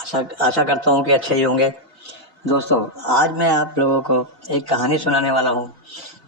आशा आशा करता हूँ कि अच्छे ही होंगे। दोस्तों, आज मैं आप लोगों को एक कहानी सुनाने वाला हूँ,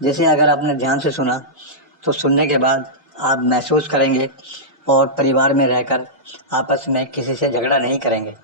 जिसे अगर आपने ध्यान से सुना तो सुनने के बाद आप महसूस करेंगे और परिवार में रहकर आपस में किसी से झगड़ा नहीं करेंगे।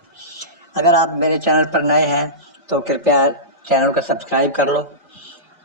अगर आप मेरे चैनल पर नए हैं तो कृपया चैनल को सब्सक्राइब कर लो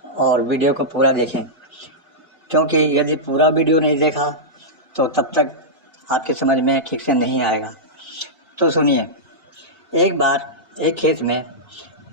और वीडियो को पूरा देखें, क्योंकि यदि पूरा वीडियो नहीं देखा तो तब तक आपके समझ में ठीक से नहीं आएगा। तो सुनिए। एक बार एक खेत में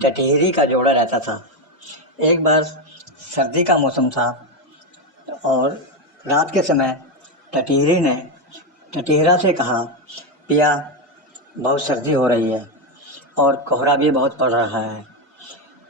टटीरी का जोड़ा रहता था। एक बार सर्दी का मौसम था और रात के समय टटीरी ने टटीरा से कहा, पिया, बहुत सर्दी हो रही है और कोहरा भी बहुत पड़ रहा है।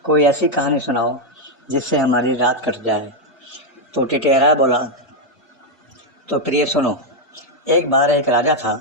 कोई ऐसी कहानी सुनाओ जिससे हमारी रात कट जाए। तो टिटेरा बोला, तो प्रिय सुनो। एक बार एक राजा था।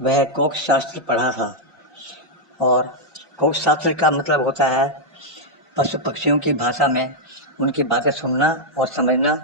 वह कोक शास्त्र पढ़ा था और कोक शास्त्र का मतलब होता है पशु पक्षियों की भाषा में उनकी बातें सुनना और समझना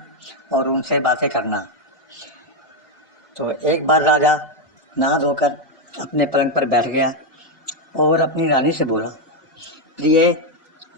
और उनसे बातें करना। तो एक बार राजा नहा धोकर अपने पलंग पर बैठ गया और अपनी रानी से बोला, प्रिय,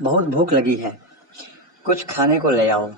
बहुत भूख लगी है, कुछ खाने को ले आओ।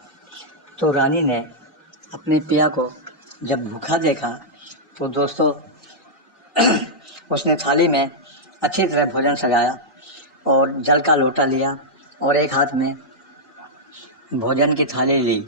तो रानी ने अपने पिया को जब भूखा देखा तो दोस्तों उसने थाली में अच्छी तरह भोजन सजाया और जल का लोटा लिया और एक हाथ में भोजन की थाली ली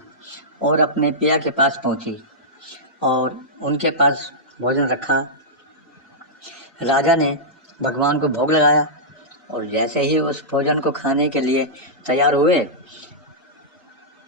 और अपने पिया के पास पहुंची और उनके पास भोजन रखा। राजा ने भगवान को भोग लगाया और जैसे ही उस भोजन को खाने के लिए तैयार हुए,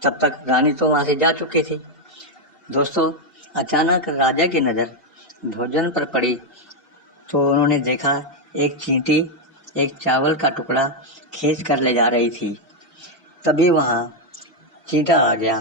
तब तक रानी तो वहाँ से जा चुकी थी। दोस्तों, अचानक राजा की नज़र भोजन पर पड़ी तो उन्होंने देखा एक चींटी एक चावल का टुकड़ा खींच कर ले जा रही थी। तभी वहाँ चींटा आ गया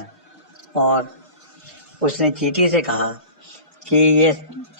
और उसने चींटी से कहा कि ये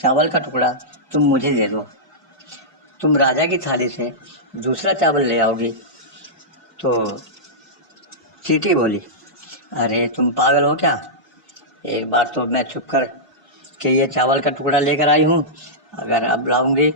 चावल का टुकड़ा तुम मुझे दे दो, तुम राजा की थाली से दूसरा चावल ले आओगी। तो चींटी बोली, अरे तुम पागल हो क्या? एक बार तो मैं चुप कर के ये चावल का टुकड़ा लेकर आई हूँ, अगर अब लाऊंगी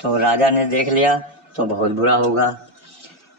तो राजा ने देख लिया तो बहुत बुरा होगा।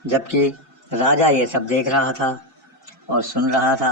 जबकि राजा ये सब देख रहा था और सुन रहा था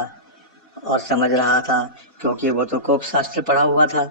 और समझ रहा था, क्योंकि वो तो कोक शास्त्र पढ़ा हुआ था।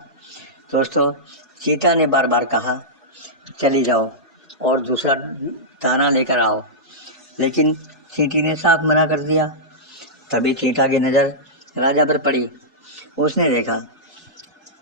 दोस्तों, चीता ने बार बार कहा, चली जाओ और दूसरा दाना लेकर आओ, लेकिन चींटी ने साफ मना कर दिया। तभी चींटा की नज़र राजा पर पड़ी। उसने देखा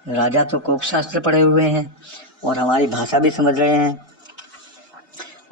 राजा तो कोक शास्त्र पढ़े हुए हैं और हमारी भाषा भी समझ रहे हैं।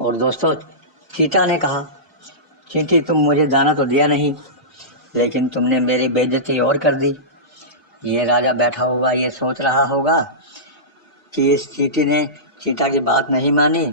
और दोस्तों, चीता ने कहा, चींटी, तुम मुझे दाना तो दिया नहीं, लेकिन तुमने मेरी बेइज्जती और कर दी। ये राजा बैठा हुआ ये सोच रहा होगा कि इस चींटी ने चीता की बात नहीं मानी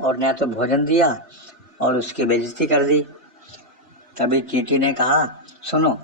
और न तो भोजन दिया और उसकी बेइज्जती कर दी। तभी चींटी ने कहा, सुनो,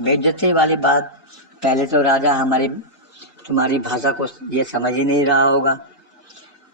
बेइज्जती वाली बात, पहले तो राजा तुम्हारी भाषा को ये समझ ही नहीं रहा होगा।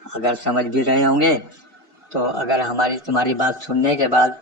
अगर समझ भी रहे होंगे तो अगर तुम्हारी बात सुनने के बाद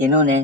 इन्होंने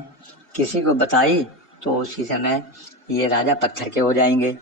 किसी को बताई तो उसी समय ये राजा पत्थर के हो जाएंगे।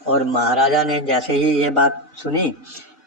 और महाराजा ने जैसे ही ये बात सुनी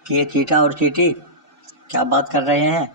कि ये चींटा और चींटी क्या बात कर रहे हैं,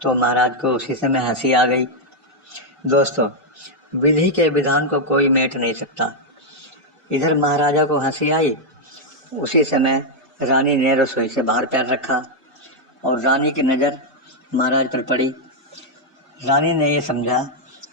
तो महाराज को उसी समय हंसी आ गई। दोस्तों, विधि के विधान को कोई मेट नहीं सकता। इधर महाराजा को हंसी आई, उसी समय रानी ने रसोई से बाहर पैर रखा और रानी की नज़र महाराज पर पड़ी। रानी ने ये समझा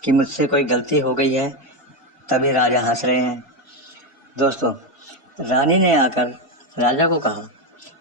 कि मुझसे कोई गलती हो गई है, तभी राजा हंस रहे हैं। दोस्तों, रानी ने आकर राजा को कहा,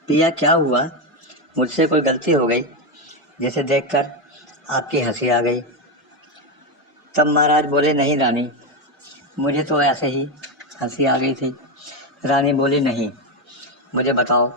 पिया, क्या हुआ? मुझसे कोई गलती हो गई जिसे देखकर आपकी हंसी आ गई? तब महाराज बोले, नहीं रानी, मुझे तो ऐसे ही हंसी आ गई थी। रानी बोली, नहीं, मुझे बताओ,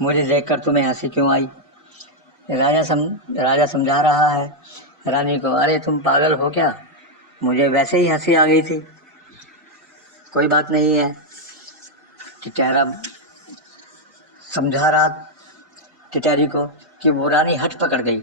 मुझे देखकर तुम्हें हंसी क्यों आई? राजा समझा रहा है रानी को, अरे तुम पागल हो क्या, मुझे वैसे ही हंसी आ गई थी, कोई बात नहीं है। टिटेरा समझा रहा टिटेरी को कि वो रानी हठ पकड़ गई।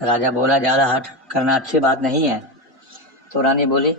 राजा बोला, ज़्यादा हठ करना अच्छी बात नहीं है। तो रानी बोली,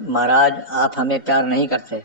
महाराज, आप हमें प्यार नहीं करते,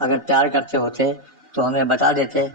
अगर प्यार करते होते तो हमें बता देते,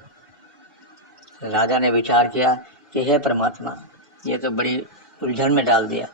राजा ने विचार किया कि हे परमात्मा, ये तो बड़ी उलझन में डाल दिया।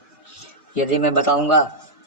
यदि मैं बताऊंगा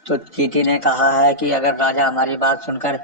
तो चींटी ने कहा है कि अगर राजा हमारी बात सुनकर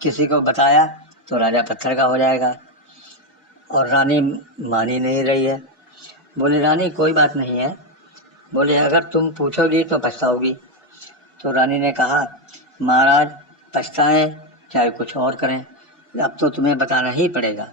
किसी को बताया तो राजा पत्थर का हो जाएगा, और रानी मान ही नहीं रही है। बोले रानी कोई बात नहीं है, बोले अगर तुम पूछोगी तो पछताओगी। तो रानी ने कहा महाराज, पछताएं चाहे कुछ और करें, अब तो तुम्हें बताना ही पड़ेगा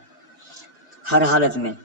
हर हालत में।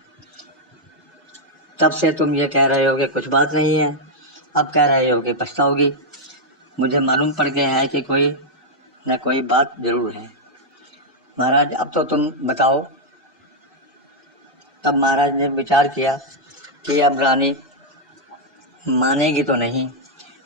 तब से तुम ये कह रहे हो कि कुछ बात नहीं है, अब कह रहे हो कि पछताओगी। मुझे मालूम पड़ गया है कि कोई न कोई बात जरूर है। महाराज अब तो तुम बताओ। तब महाराज ने विचार किया कि अब रानी मानेगी तो नहीं,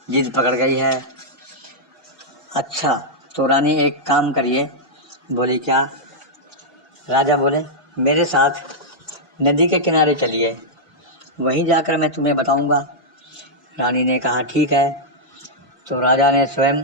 जिद पकड़ गई है। अच्छा तो रानी एक काम करिए। बोली क्या? राजा बोले मेरे साथ नदी के किनारे चलिए, वहीं जाकर मैं तुम्हें बताऊंगा। रानी ने कहा ठीक है। तो राजा ने स्वयं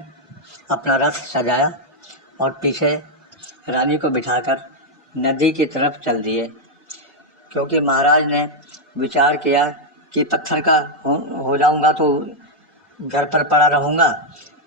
अपना रथ सजाया और पीछे रानी को बिठाकर नदी की तरफ चल दिए, क्योंकि महाराज ने विचार किया कि पत्थर का हो जाऊंगा तो घर पर पड़ा रहूंगा,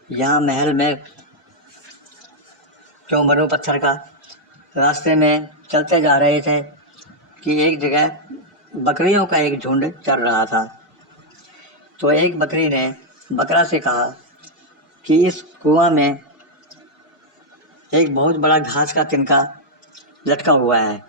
यहाँ महल में क्यों बनूं पत्थर का। रास्ते में चलते जा रहे थे कि एक जगह बकरियों का एक झुंड चल रहा था। तो एक बकरी ने बकरा से कहा कि इस कुआं में एक बहुत बड़ा घास का तिनका लटका हुआ है,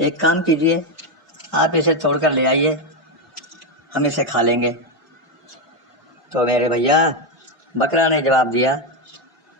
एक काम कीजिए, आप इसे तोड़कर ले आइए, हम इसे खा लेंगे। तो मेरे भैया, बकरा ने जवाब दिया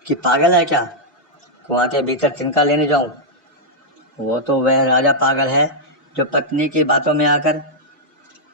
कि पागल है क्या, कुआं के भीतर तिनका लेने जाऊं? वो तो वह राजा पागल है जो पत्नी की बातों में आकर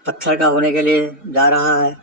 पत्थर का होने के लिए जा रहा है,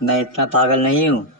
मैं इतना पागल नहीं हूँ।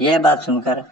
यह बात सुनकर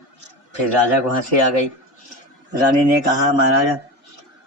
फिर राजा को हंसी आ गई। रानी ने कहा महाराजा,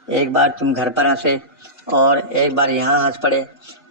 एक बार तुम घर पर हंसे और एक बार यहाँ हंस पड़े,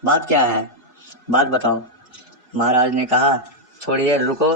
बात क्या है, बात बताओ। महाराज ने कहा थोड़ी देर रुको,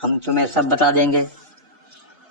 हम तुम्हें सब बता देंगे।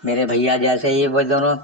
मेरे भैया जैसे ही वो दोनों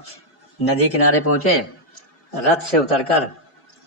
नदी किनारे पहुँचे, रथ से उतरकर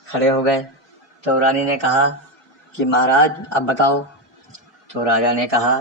खड़े हो गए। तो रानी ने कहा कि महाराज अब बताओ। तो राजा ने कहा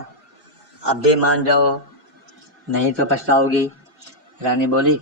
अब भी मान जाओ, नहीं तो पछताओगी। रानी बोली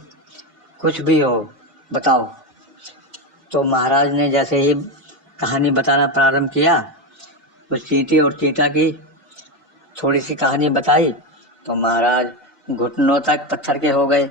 कुछ भी हो बताओ। तो महाराज ने जैसे ही कहानी बताना प्रारंभ किया, उस चींटी और चींटा की थोड़ी सी कहानी बताई तो महाराज घुटनों तक पत्थर के हो गए।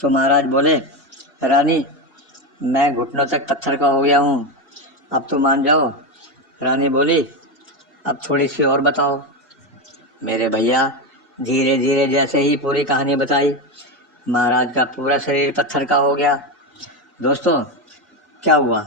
तो महाराज बोले रानी, मैं घुटनों तक पत्थर का हो गया हूँ, अब तो मान जाओ। रानी बोली अब थोड़ी सी और बताओ। मेरे भैया धीरे धीरे जैसे ही पूरी कहानी बताई, महाराज का पूरा शरीर पत्थर का हो गया। दोस्तों क्या हुआ,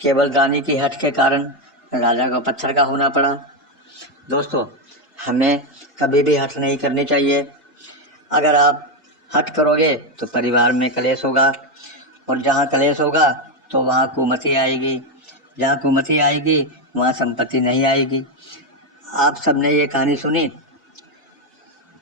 केवल रानी की हट के कारण राजा को पत्थर का होना पड़ा। दोस्तों हमें कभी भी हट नहीं करनी चाहिए। अगर आप हट करोगे तो परिवार में कलेश होगा, और जहाँ कलेश होगा तो वहाँ कुमति आएगी, जहाँ कुमति आएगी वहाँ संपत्ति नहीं आएगी। आप सबने ये कहानी सुनी।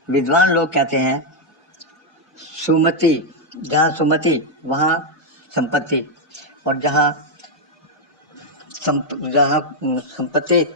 विद्वान लोग कहते हैं सुमति, जहाँ सुमति वहाँ संपत्ति, और जहाँ संपत्ति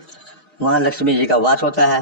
वहाँ लक्ष्मी जी का वास होता है।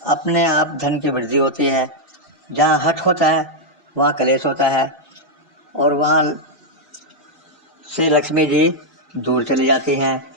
अपने आप धन की वृद्धि होती है। जहाँ हट होता है वहाँ कलेश होता है, और वहाँ से लक्ष्मी जी दूर चली जाती हैं।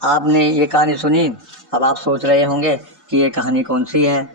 आपने ये कहानी सुनी, अब आप सोच रहे होंगे कि ये कहानी कौन सी है।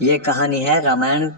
ये कहानी है रामायण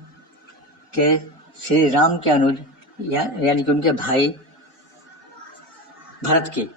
के श्री राम के अनुज यानी कि उनके भाई भरत की,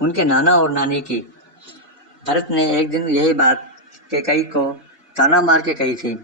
उनके नाना और नानी की। भरत ने एक दिन यही बात कैकेयी को ताना मार के कही थी।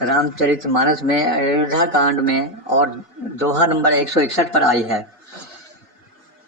रामचरितमानस में अयोध्या कांड में और दोहा नंबर 161 पर आई है।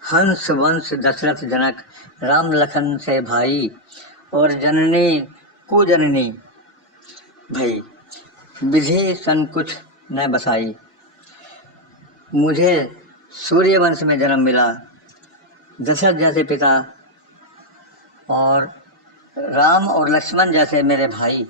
हंस वंश दशरथ जनक, राम लखन से भाई, और जननी कुजननी भई, विधि संकुच न बसाई। मुझे सूर्य वंश में जन्म मिला, दशरथ जैसे पिता और राम और लक्ष्मण जैसे मेरे भाई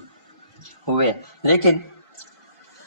हुए, लेकिन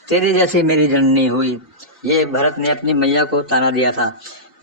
तेरी जैसी मेरी जननी हुई। ये भरत ने अपनी मैया को ताना दिया था,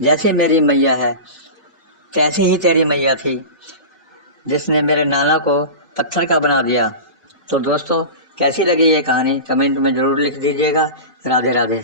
जैसे मेरी मैया है तैसी ही तेरी मैया थी, जिसने मेरे नाना को पत्थर का बना दिया। तो दोस्तों, कैसी लगी ये कहानी कमेंट में ज़रूर लिख दीजिएगा। राधे राधे।